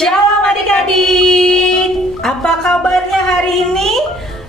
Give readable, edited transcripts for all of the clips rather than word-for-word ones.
Shalom adik-adik, apa kabarnya hari ini?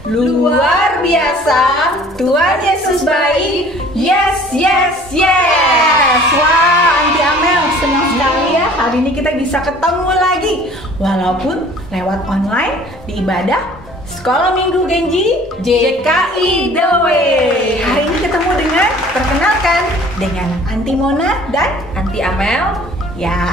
Luar biasa, Tuhan Yesus baik. Yes, yes, yes. Wah, Aunty Amel senang sekali ya hari ini kita bisa ketemu lagi. Walaupun lewat online di ibadah Sekolah Minggu Genji JKI The Way. Hari ini ketemu dengan, perkenalkan, dengan Aunty Mona dan Aunty Amel. Ya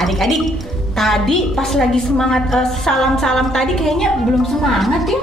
adik-adik, tadi pas lagi semangat salam-salam tadi kayaknya belum semangat ya.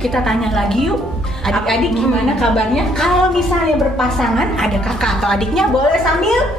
Kita tanya lagi yuk, adik-adik gimana kabarnya? Kalau misalnya berpasangan, ada kakak atau adiknya boleh sambil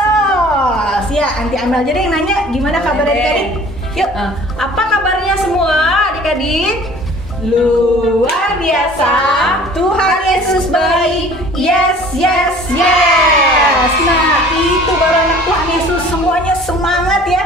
tos. Ya, Aunty Amel jadi yang nanya gimana kabar adik-adik? Yuk, Apa kabarnya semua adik-adik? luar biasa, Tuhan Yesus baik. Yes, yes, yes. Nah, itu baru anak Tuhan Yesus, semuanya semangat ya.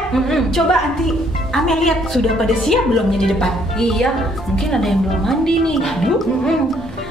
Coba Aunty Amel lihat, sudah pada siap belumnya di depan? Iya, mungkin ada yang belum mandi nih. Aduh,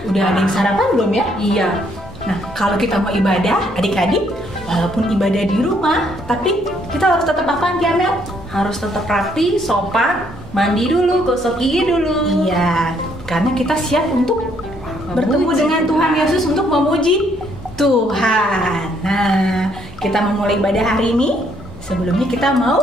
udah ada yang sarapan belum ya? Iya. Nah, kalau kita mau ibadah, adik-adik, walaupun ibadah di rumah, tapi kita harus tetap apa, Aunty Amel? Harus tetap rapi, sopan, mandi dulu, gosok gigi dulu. Iya, karena kita siap untuk bertemu Memuji dengan Tuhan Yesus untuk memuji Tuhan. Nah, kita memulai ibadah hari ini. Sebelumnya kita mau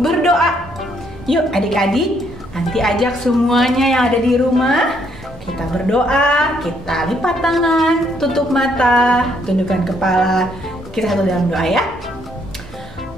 berdoa. Yuk adik-adik, nanti ajak semuanya yang ada di rumah. Kita berdoa, kita lipat tangan, tutup mata, tundukkan kepala. Kita satu dalam doa ya.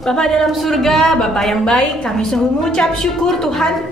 Bapa dalam surga, Bapa yang baik, kami sungguh mengucap syukur Tuhan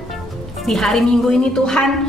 di hari Minggu ini Tuhan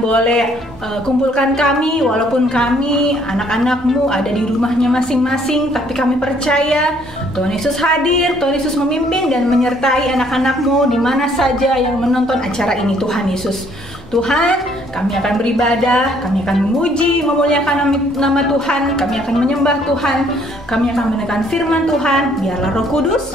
boleh kumpulkan kami, walaupun kami anak-anak-Mu ada di rumahnya masing-masing, tapi kami percaya Tuhan Yesus hadir, Tuhan Yesus memimpin dan menyertai anak-anak-Mu di mana saja yang menonton acara ini. Tuhan Yesus, Tuhan, kami akan beribadah, kami akan memuji, memuliakan nama Tuhan, kami akan menyembah Tuhan, kami akan menekan firman Tuhan. Biarlah Roh Kudus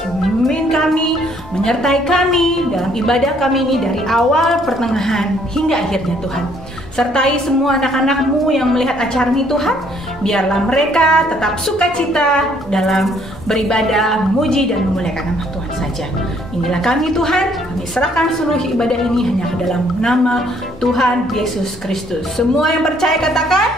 memimpin kami, menyertai kami dalam ibadah kami ini dari awal, pertengahan, hingga akhirnya Tuhan. Sertai semua anak-anak-Mu yang melihat acara ini Tuhan, biarlah mereka tetap sukacita dalam beribadah, memuji dan memuliakan nama Tuhan saja. Inilah kami Tuhan, kami serahkan seluruh ibadah ini hanya ke dalam nama Tuhan Yesus Kristus. Semua yang percaya katakan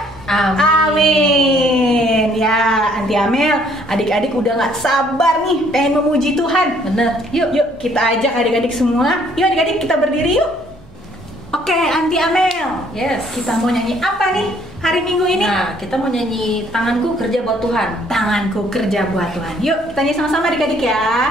amin. Ya, Aunty Amel, adik-adik udah gak sabar nih pengen memuji Tuhan. Bener. Yuk kita ajak adik-adik semua. Yuk adik-adik kita berdiri yuk. Oke, Aunty Amel. Yes. Kita mau nyanyi apa nih hari Minggu ini? Nah, kita mau nyanyi Tanganku Kerja Buat Tuhan. Tanganku kerja buat Tuhan. Yuk kita nyanyi sama-sama adik-adik ya.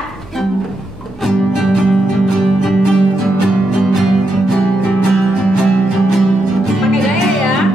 Pakai gaya ya.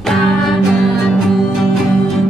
Tanganku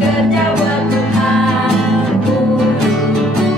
kerja buat Tuhan, mulutku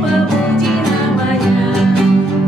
memuji namanya.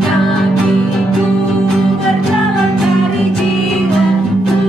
Kakiku berjalan cari jiwa,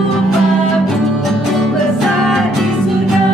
upahku besar di surga.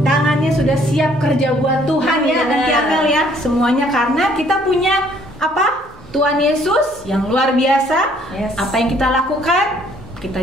Tangannya sudah siap kerja buat Tuhan ya, Benar. Aunty Amel ya. Semuanya karena kita punya apa? Tuhan Yesus yang luar biasa. Yes. Apa yang kita lakukan? Kita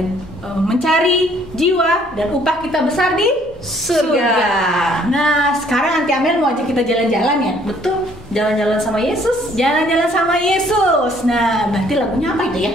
mencari jiwa dan upah kita besar di Surga. Nah, sekarang Aunty Amel mau ajak kita jalan-jalan ya. Betul, jalan-jalan sama Yesus. Jalan-jalan sama Yesus. Nah, berarti lagunya apa itu ya?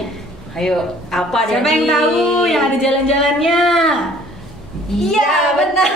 Ayo, apa Siapa jadi? yang tahu yang ada jalan-jalannya? Iya, benar.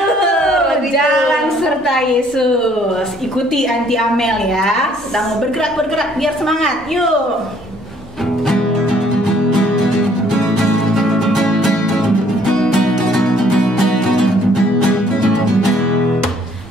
Lagu itu. Jalan serta Yesus. Ikuti Aunty Amel ya. Kita mau bergerak biar semangat. Yuk.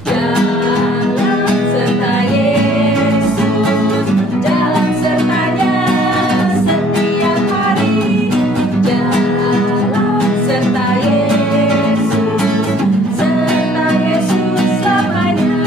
Jalan serta Yesus, jalan sertanya setiap hari. Jalan serta Yesus selamanya.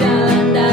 Jalan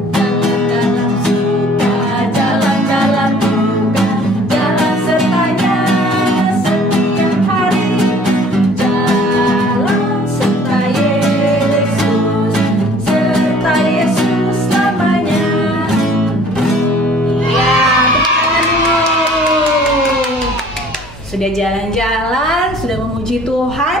sudah jalan-jalan, sudah memuji Tuhan,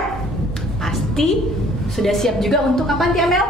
pasti sudah siap juga untuk apa, Aunty Amel?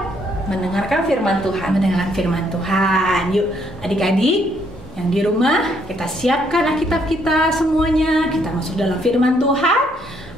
Mendengarkan firman Tuhan. Mendengarkan firman Tuhan. Yuk adik-adik yang di rumah, kita siapkan Alkitab kita semuanya. Kita masuk dalam firman Tuhan.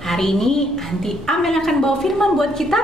Hari ini Aunty Amel akan bawa firman buat kita.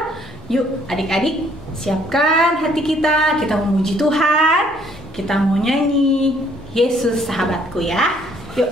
Yuk adik-adik, siapkan hati kita. Kita memuji Tuhan. Kita mau nyanyi Yesus sahabatku ya. Yuk.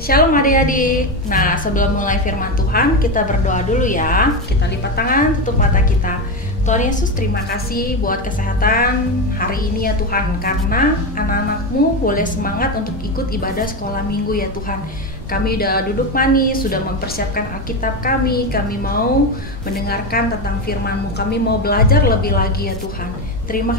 Shalom adik-adik. Nah, sebelum mulai firman Tuhan, kita berdoa dulu ya. Kita lipat tangan, tutup mata kita. Tuhan Yesus, terima kasih buat kesehatan hari ini ya Tuhan. Karena anak-anakmu boleh semangat untuk ikut ibadah sekolah minggu ya Tuhan. Kami udah duduk manis, sudah mempersiapkan Alkitab kami. Kami mau mendengarkan tentang firman-Mu. Kami mau belajar lebih lagi ya Tuhan. Terima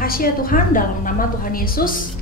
kasih ya Tuhan, dalam nama Tuhan Yesus.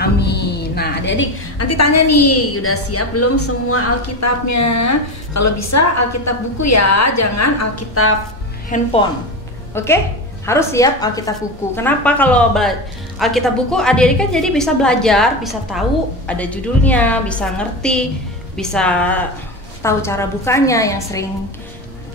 Amin. Nah adik-adik, nanti tanya nih, udah siap belum semua Alkitabnya? Kalau bisa Alkitab buku ya, jangan Alkitab handphone. Oke? Harus siap Alkitab buku. Kenapa? Kalau Alkitab buku, adik-adik kan jadi bisa belajar, bisa tahu ada judulnya, bisa ngerti, bisa tahu cara bukanya yang sering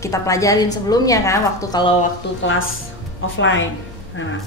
kita pelajarin sebelumnya kan, waktu kelas offline. Nah,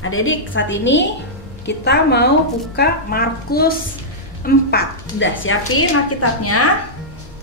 adik-adik saat ini kita mau buka Markus 4. Udah siapin Alkitabnya.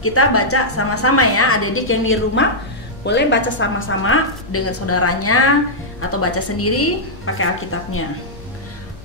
Kita baca sama-sama ya. Adik-adik yang di rumah boleh baca sama-sama dengan saudaranya atau baca sendiri pakai Alkitabnya.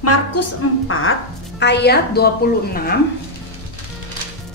Markus 4 ayat 26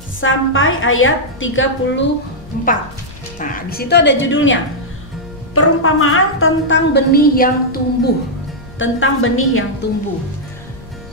sampai ayat 34. Nah, di situ ada judulnya. Perumpamaan tentang benih yang tumbuh. Tentang benih yang tumbuh.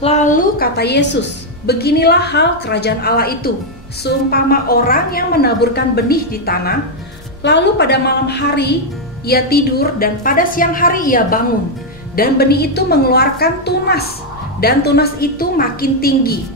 Lalu kata Yesus, beginilah hal kerajaan Allah itu, seumpama orang yang menaburkan benih di tanah, lalu pada malam hari ia tidur dan pada siang hari ia bangun, dan benih itu mengeluarkan tunas, dan tunas itu makin tinggi.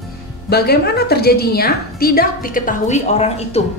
Bagaimana terjadinya? Tidak diketahui orang itu.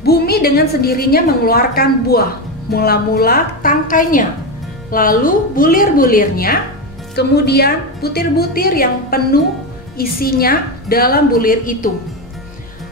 Bumi dengan sendirinya mengeluarkan buah, mula-mula tangkainya, lalu bulir-bulirnya, kemudian butir-butir yang penuh isinya dalam bulir itu.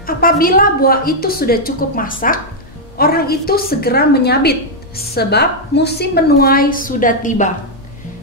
Apabila buah itu sudah cukup masak, orang itu segera menyabit sebab musim menuai sudah tiba.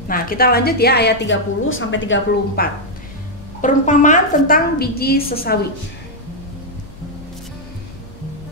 Nah, kita lanjut ya ayat 30 sampai 34. Perumpamaan tentang biji sesawi.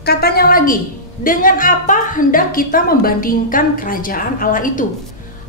Katanya lagi, dengan apa hendak kita membandingkan kerajaan Allah itu?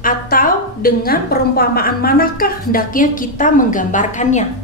Atau dengan perumpamaan manakah hendaknya kita menggambarkannya?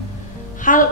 Hal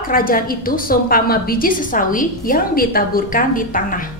kerajaan itu seumpama biji sesawi yang ditaburkan di tanah.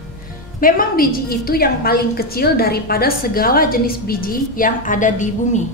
Memang biji itu yang paling kecil daripada segala jenis biji yang ada di bumi.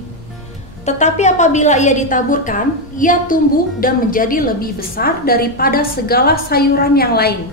Tetapi apabila ia ditaburkan, ia tumbuh dan menjadi lebih besar daripada segala sayuran yang lain,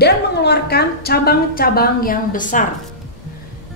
dan mengeluarkan cabang-cabang yang besar,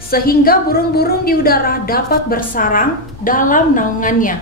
sehingga burung-burung di udara dapat bersarang dalam naungannya.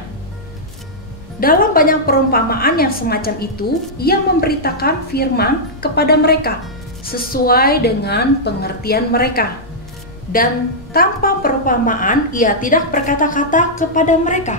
Dalam banyak perumpamaan yang semacam itu, ia memberitakan firman kepada mereka sesuai dengan pengertian mereka. Dan tanpa perumpamaan ia tidak berkata-kata kepada mereka,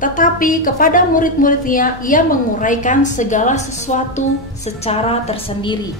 tetapi kepada murid-muridnya ia menguraikan segala sesuatu secara tersendiri.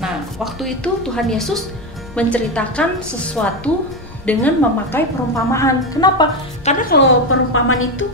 Nah, waktu itu Tuhan Yesus menceritakan sesuatu dengan memakai perumpamaan. Kenapa? Karena kalau perumpamaan itu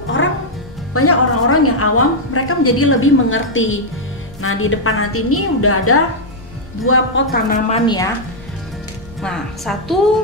banyak orang-orang yang awam, mereka menjadi lebih mengerti. Nah, di depan hati ini udah ada 2 pot tanaman ya. Nah, satu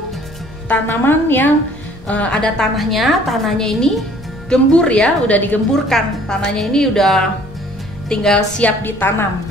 tanaman yang ada tanahnya ini gembur ya, udah digemburkan. Tanahnya ini udah tinggal siap ditanam,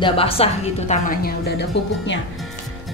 udah basah gitu tanahnya, udah ada pupuknya.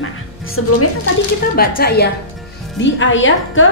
Nah, sebelumnya kan tadi kita baca ya di ayat ke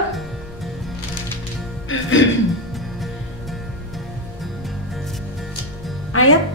ayat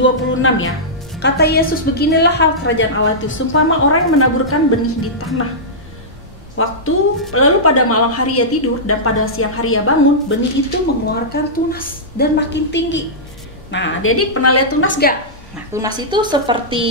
26 ya. Kata Yesus, beginilah hal kerajaan Allah itu, seumpama orang yang menaburkan benih di tanah. Lalu pada malam hari ia tidur, dan pada siang hari ia bangun, benih itu mengeluarkan tunas dan makin tinggi. Nah, jadi pernah lihat tunas gak? Nah, tunas itu seperti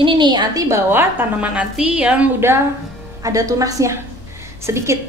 ini nih, nanti bawa tanaman nanti yang udah ada tunasnya sedikit.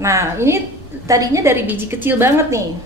Nah, ini tadinya dari biji kecil banget nih.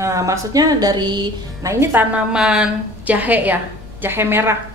Nah, maksudnya ini tanaman jahe ya, jahe merah.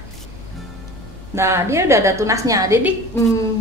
Nah, dia udah ada tunasnya, jadi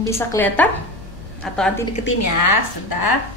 bisa kelihatan atau nanti deketin ya, sebentar.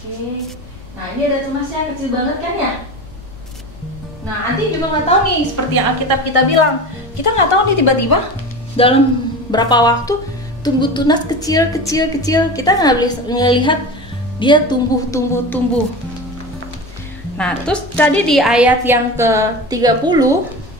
Oke, nah ini ada tunasnya kecil banget kan ya. Nah, nanti juga nggak tahu nih, seperti yang Alkitab kita bilang, kita nggak tahu nih tiba-tiba dalam berapa waktu tumbuh tunas kecil, kita nggak bisa ngelihat dia tumbuh. Nah, terus tadi di ayat yang ke-30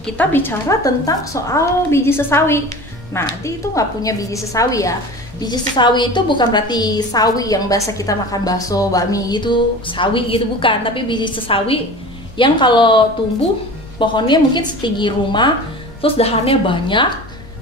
kita bicara tentang soal biji sesawi. Nah, nanti itu nggak punya biji sesawi ya. Biji sesawi itu bukan berarti sawi yang biasa kita makan bakso, bakmi gitu, sawi gitu, bukan. Tapi biji sesawi yang kalau tumbuh pohonnya mungkin setinggi rumah, terus dahannya banyak,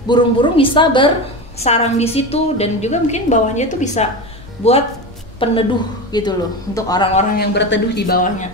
burung-burung bisa bersarang di situ, dan juga mungkin bawahnya itu bisa buat peneduh gitu loh, untuk orang-orang yang berteduh di bawahnya.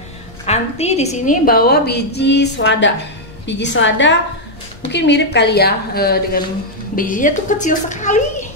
Nanti di sini bawa biji selada. Biji selada mungkin mirip kali ya dengan bijinya tuh kecil sekali.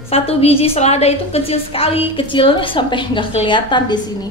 Satu biji selada itu kecil sekali, kecilnya sampai nggak kelihatan di sini.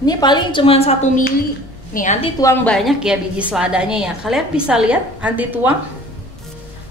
Ini paling cuma 1 mili. Nih, nanti tuang banyak ya biji seladanya ya. Kalian bisa lihat nanti tuang.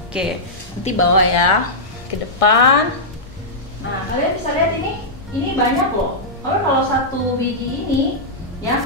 Oke, nanti bawa ya ke depan. Nah, kalian bisa lihat ini banyak loh. Kalau 1 biji ini ya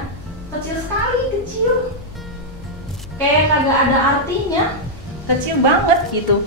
kecil sekali, kayak kagak ada artinya, kecil banget gitu.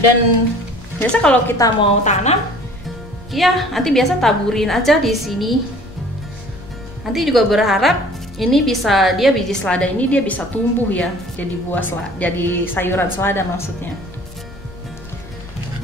Dan biasa kalau kita mau tanam ya nanti biasa taburin aja di sini. Nanti juga berharap ini biji selada ini dia bisa tumbuh ya, jadi jadi sayuran selada maksudnya.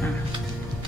Nah,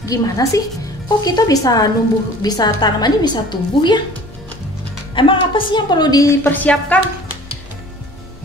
gimana sih kok kita bisa tanamannya bisa tumbuh ya? Emang apa sih yang perlu dipersiapkan?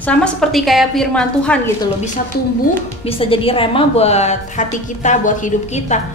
Sama seperti kayak firman Tuhan gitu loh, bisa tumbuh, bisa jadi rema buat hati kita, buat hidup kita.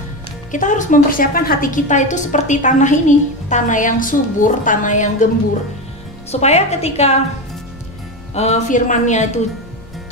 Kita harus mempersiapkan hati kita itu seperti tanah ini, tanah yang subur, tanah yang gembur, supaya ketika firmannya itu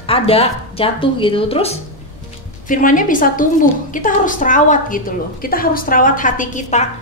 ada, jatuh gitu, terus firmannya bisa tumbuh. Kita harus rawat gitu loh, kita harus rawat hati kita,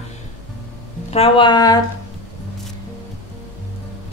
rawat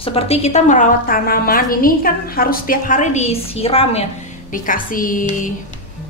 seperti kita merawat tanaman ini kan harus setiap hari disiram ya, dikasih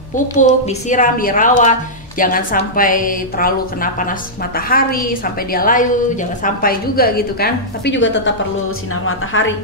pupuk, disiram, dirawat. Jangan sampai terlalu kena panas matahari sampai dia layu, jangan sampai juga gitu kan. Tapi juga tetap perlu sinar matahari.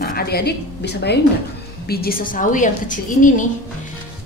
Nah, adik-adik bisa bayangin nggak? Biji sesawi yang kecil ini nih,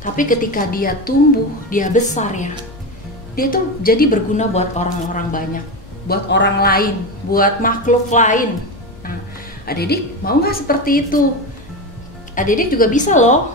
tapi ketika dia tumbuh, dia besar ya, dia tuh jadi berguna buat orang-orang banyak, buat orang lain, buat makhluk lain. Nah, adik-adik mau nggak seperti itu? Adik-adik juga bisa loh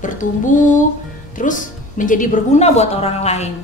bertumbuh, terus menjadi berguna buat orang lain.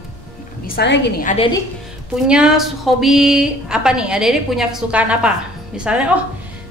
Misalnya gini, adik-adik punya hobi apa nih? Adik-adik punya kesukaan apa? Misalnya, oh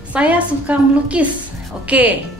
saya suka melukis, oke.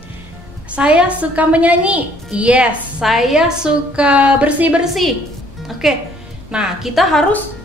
Saya suka menyanyi, yes. Saya suka bersih-bersih, oke. Nah, kita harus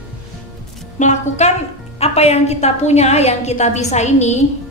melakukan apa yang kita punya, yang kita bisa ini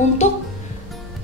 untuk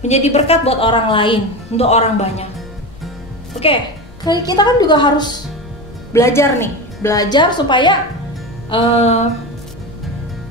menjadi berkat buat orang lain, untuk orang banyak. Oke, kita kan juga harus belajar nih, belajar supaya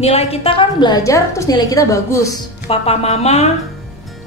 nilai kita kan belajar, terus nilai kita bagus. Papa mama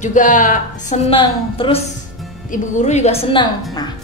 juga senang, terus ibu guru juga senang. Nah,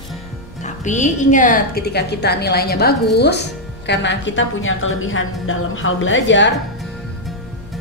tapi ingat, ketika kita nilainya bagus, karena kita punya kelebihan dalam hal belajar,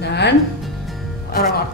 dan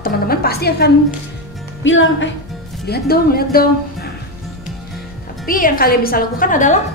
teman-teman pasti akan bilang, lihat dong. Nah, tapi yang kalian bisa lakukan adalah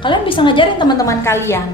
kalian bisa ngajarin teman-teman kalian.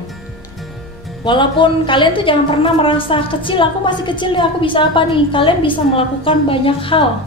Walaupun kalian tuh jangan pernah merasa kecil, aku masih kecil ya, aku bisa apa nih? Kalian bisa melakukan banyak hal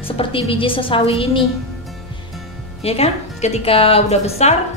seperti biji sesawi ini, ya kan? Ketika udah besar,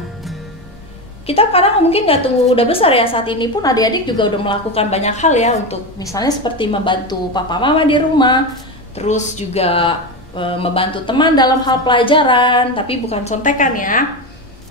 kita kadang mungkin nggak tunggu udah besar ya, saat ini pun adik-adik juga udah melakukan banyak hal ya, untuk misalnya seperti membantu papa mama di rumah, terus juga membantu teman dalam hal pelajaran, tapi bukan contekan ya.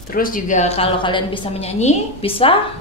Terus juga kalau kalian bisa menyanyi, bisa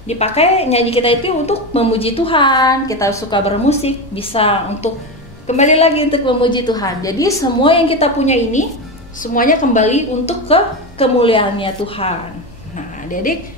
dipakai nyanyi kita itu untuk memuji Tuhan. Kita suka bermusik, bisa untuk kembali lagi untuk memuji Tuhan. Jadi semua yang kita punya ini semuanya kembali untuk kemuliaannya Tuhan. Nah, adik-adik,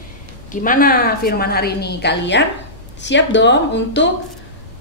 gimana firman hari ini? Kalian siap dong untuk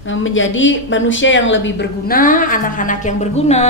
menjadi manusia yang lebih berguna, anak-anak yang berguna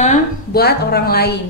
buat orang lain.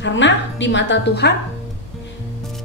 Karena di mata Tuhan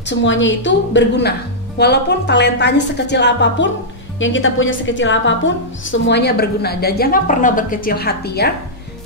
semuanya itu berguna. Walaupun talentanya sekecil apapun, yang kita punya sekecil apapun, semuanya berguna. Dan jangan pernah berkecil hati ya,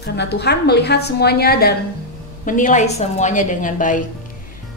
karena Tuhan melihat semuanya dan menilai semuanya dengan baik.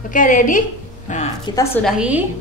Oke adik-adik, nah kita sudahi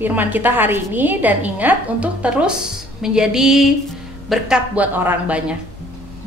firman kita hari ini, dan ingat untuk terus menjadi berkat buat orang banyak,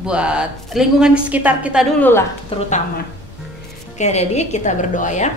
buat lingkungan sekitar kita dulu lah terutama. Oke adik-adik, kita berdoa ya.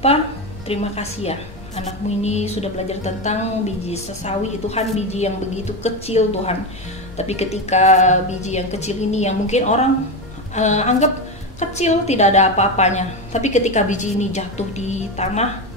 Bapa, terima kasih ya, anakmu ini sudah belajar tentang biji sesawi. Tuhan, biji yang begitu kecil Tuhan, tapi ketika biji yang kecil ini yang mungkin orang anggap kecil, tidak ada apa-apanya, tapi ketika biji ini jatuh di tanah,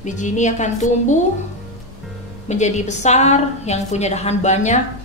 biji ini akan tumbuh menjadi besar, yang punya dahan banyak,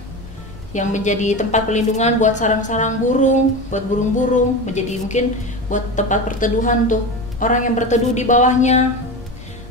yang menjadi tempat perlindungan buat sarang-sarang burung, buat burung-burung, menjadi mungkin buat tempat perteduhan untuk orang yang berteduh di bawahnya.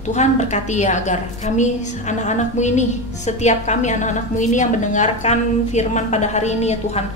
Tuhan berkati ya, agar kami anak-anakmu ini, setiap kami anak-anakmu ini yang mendengarkan firman pada hari ini ya Tuhan,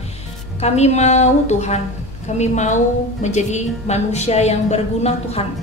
kami mau Tuhan, kami mau menjadi manusia yang berguna Tuhan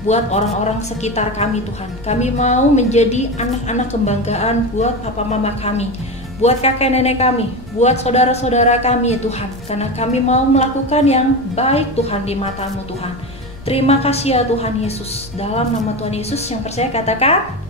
buat orang-orang sekitar kami Tuhan. Kami mau menjadi anak-anak kebanggaan buat papa mama kami, buat kakek nenek kami, buat saudara-saudara kami ya Tuhan, karena kami mau melakukan yang baik Tuhan di mata-Mu Tuhan. Terima kasih ya Tuhan Yesus. Dalam nama Tuhan Yesus yang percaya katakan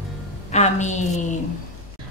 amin.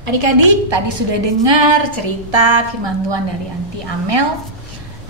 Adik-adik, tadi sudah dengar cerita firman Tuhan dari Anti Amel.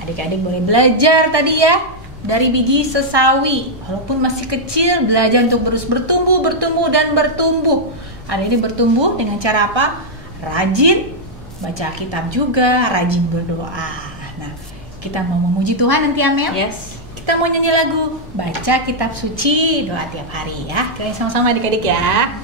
Adik-adik boleh belajar tadi ya, dari biji sesawi. Walaupun masih kecil, belajar untuk terus bertumbuh dan bertumbuh. Adik-adik bertumbuh dengan cara apa? Rajin baca kitab juga, rajin berdoa. Nah, kita mau memuji Tuhan Anti Amel. Yes. Kita mau nyanyi lagu baca kitab suci, doa tiap hari ya. Kita sama-sama adik-adik ya.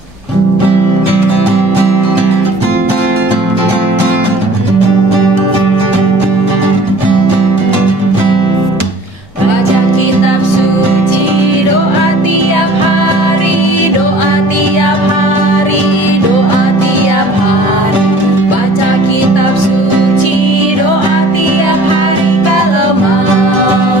Baca kitab suci, doa tiap hari, doa tiap hari, doa tiap hari. Baca kitab suci, doa tiap hari. Kalau mau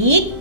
adik-adik,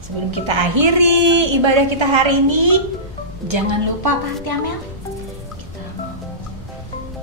sebelum kita akhiri ibadah kita hari ini, jangan lupa apa hati Amel? Kita mau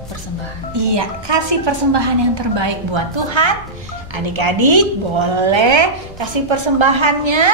persembahan. Iya, kasih persembahan yang terbaik buat Tuhan. Adik-adik boleh kasih persembahannya,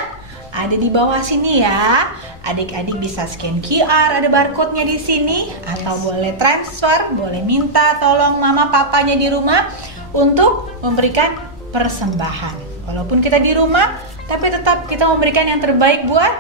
ada di bawah sini ya. Adik-adik bisa scan QR, ada barcode-nya di sini, atau boleh transfer, boleh minta tolong mama papanya di rumah untuk memberikan persembahan. Walaupun kita di rumah, tapi tetap kita memberikan yang terbaik buat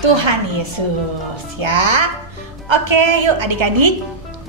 Tuhan Yesus ya. Oke, yuk adik-adik,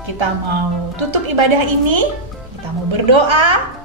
kita mau tutup ibadah ini, kita mau berdoa.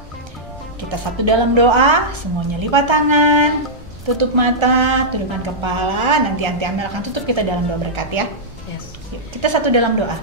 Kita satu dalam doa, semuanya lipat tangan, tutup mata, tundukkan kepala. Nanti Amel akan tutup kita dalam doa berkat ya. Yes. Yuk, kita satu dalam doa.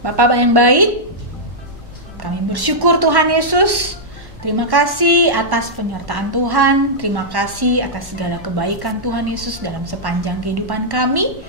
Bapa yang baik, kami bersyukur Tuhan Yesus. Terima kasih atas penyertaan Tuhan. Terima kasih atas segala kebaikan Tuhan Yesus dalam sepanjang kehidupan kami.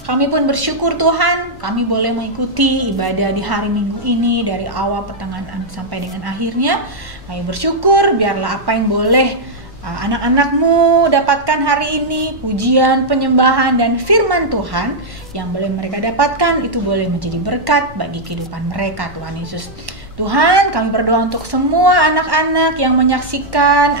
Kami pun bersyukur Tuhan, kami boleh mengikuti ibadah di hari Minggu ini dari awal pertengahan sampai dengan akhirnya. Kami bersyukur biarlah apa yang boleh anak-anakmu dapatkan hari ini, pujian, penyembahan, dan firman Tuhan yang boleh mereka dapatkan itu boleh menjadi berkat bagi kehidupan mereka Tuhan Yesus. Tuhan, kami berdoa untuk semua anak-anak yang menyaksikan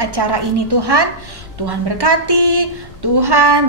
acara ini Tuhan. Tuhan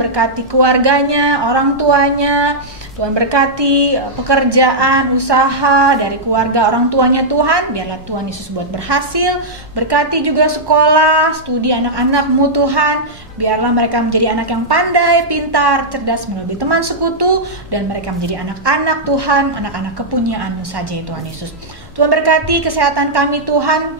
berkati keluarganya, orang tuanya. Tuhan berkati pekerjaan, usaha dari keluarga orang tuanya Tuhan. Biarlah Tuhan Yesus buat berhasil. Berkati juga sekolah, studi anak-anakmu Tuhan. Biarlah mereka menjadi anak yang pandai, pintar, cerdas, melebihi teman sekutu. Dan mereka menjadi anak-anak Tuhan, anak-anak kepunyaan-Mu saja ya Tuhan Yesus. Tuhan berkati kesehatan kami Tuhan.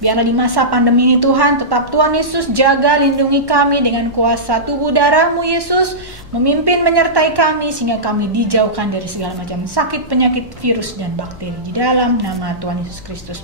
Biarlah di masa pandemi ini Tuhan, tetap Tuhan Yesus jaga, lindungi kami dengan kuasa tubuh darah-Mu Yesus. Memimpin menyertai kami sehingga kami dijauhkan dari segala macam sakit, penyakit, virus, dan bakteri di dalam nama Tuhan Yesus Kristus.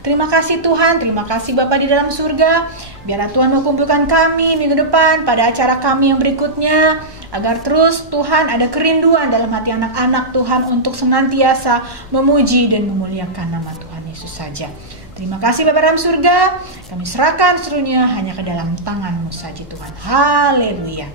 Terima kasih Tuhan, terima kasih Bapa di dalam surga. Biarlah Tuhan mengumpulkan kami minggu depan pada acara kami yang berikutnya. Agar terus Tuhan ada kerinduan dalam hati anak-anak Tuhan untuk senantiasa memuji dan memuliakan nama Tuhan Yesus saja. Terima kasih Bapa dalam surga, kami serahkan seluruhnya hanya ke dalam tangan-Mu saja Tuhan. Haleluya.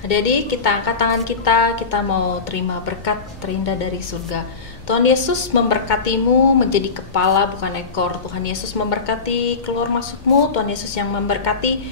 Adik-adik, kita angkat tangan kita mau terima berkat terindah dari surga. Tuhan Yesus memberkatimu menjadi kepala bukan ekor. Tuhan Yesus memberkati keluar masukmu. Tuhan Yesus yang memberkati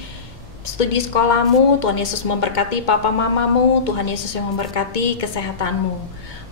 studi sekolahmu. Tuhan Yesus memberkati papa mamamu. Tuhan Yesus yang memberkati kesehatanmu.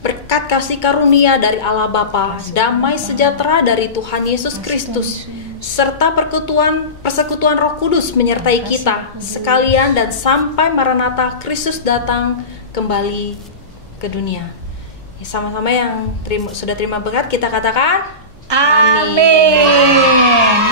Berkat kasih karunia dari Allah Bapa, damai sejahtera dari Tuhan Yesus Kristus, serta persekutuan Roh Kudus menyertai kita sekalian dan sampai Maranatha Kristus datang kembali ke dunia. Sama-sama yang sudah terima berkat kita katakan amin.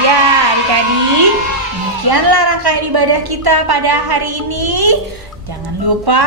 Ya adik-adik, demikianlah rangkaian ibadah kita pada hari ini. Jangan lupa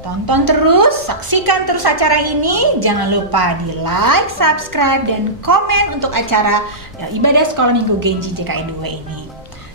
tonton terus, saksikan terus acara ini. Jangan lupa di like, subscribe, dan komen untuk acara ibadah sekolah minggu Genji JKN 2 ini.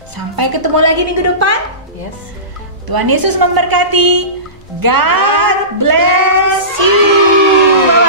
Sampai ketemu lagi minggu depan. Yes. Tuhan Yesus memberkati. God bless you.